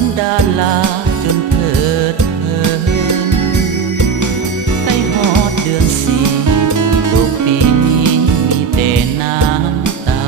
งดาลาจนเพิดเพลินใกล้ฮอดเดือนสี่ตกปีนี้มีแต่น้ำตา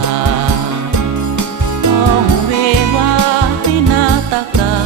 ต้องเววาให้นาตากา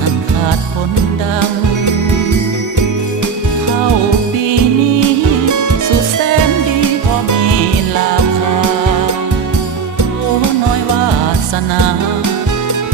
นั้นขาดคนดังเข้าปีนี้สุดแสนดีพอมีราคาโอ้น้อยวาสนา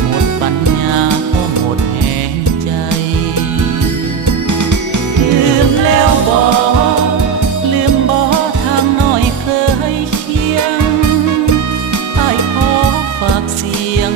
หมดปัญญาก็หมดแห่งใจลืมแล้วลืมบ่ทางน้อยเคยเคียงอ้ายขอฝากเสียง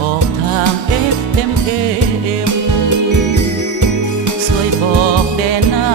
ออกทาง FM ช่วยบอกแด่นา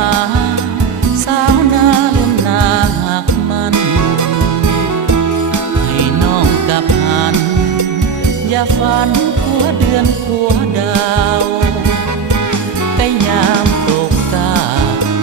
สาวนาลืมนาหักมันให้น้องกลับหันอย่าฝันขัวเดือนขัวดาวแต่ยามตกตา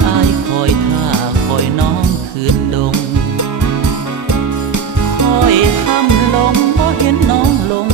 อ้ายคอยท่าคอยน้องคืนดงคอยคำลงบ่เห็นน้องลง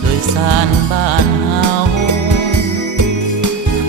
โดยสารบ้านเฮา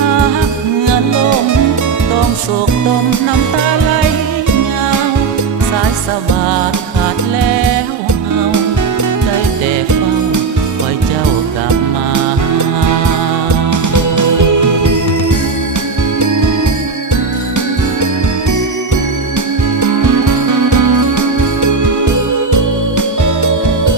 หากเหงื่อลงต้องโศกตมน้ำตาไหลยาวสายสะบาดขาดแล้วเฮาได้แต่เฝ้าคอยเจ้ากลับมา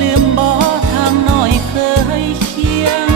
ลืมบ่ทางน้อยเคยเคียง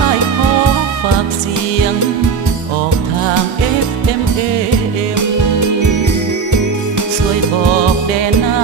อ้ายขอฝากเสียงออกทาง FM ช่วยบอกแด่นา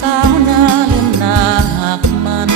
สาวนาลืมนาหักมัน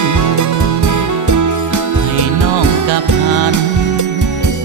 ให้น้องกลับหัน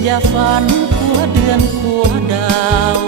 อย่าฝันขัวเดือนขัวดาว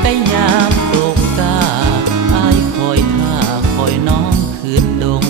แต่ยามตกตาอ้ายคอยท่าคอยน้องคืนดง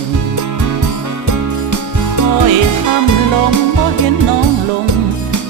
คอยคำลงบ่เห็นน้องลง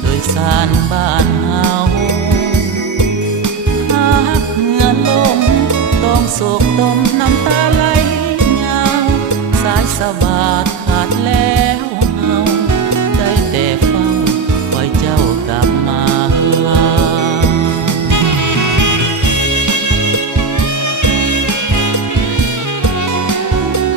โดยสารบ้านเฮาหากเหงื่อลงต้องโศกตมน้ำตาไหลยาวสายสะบาด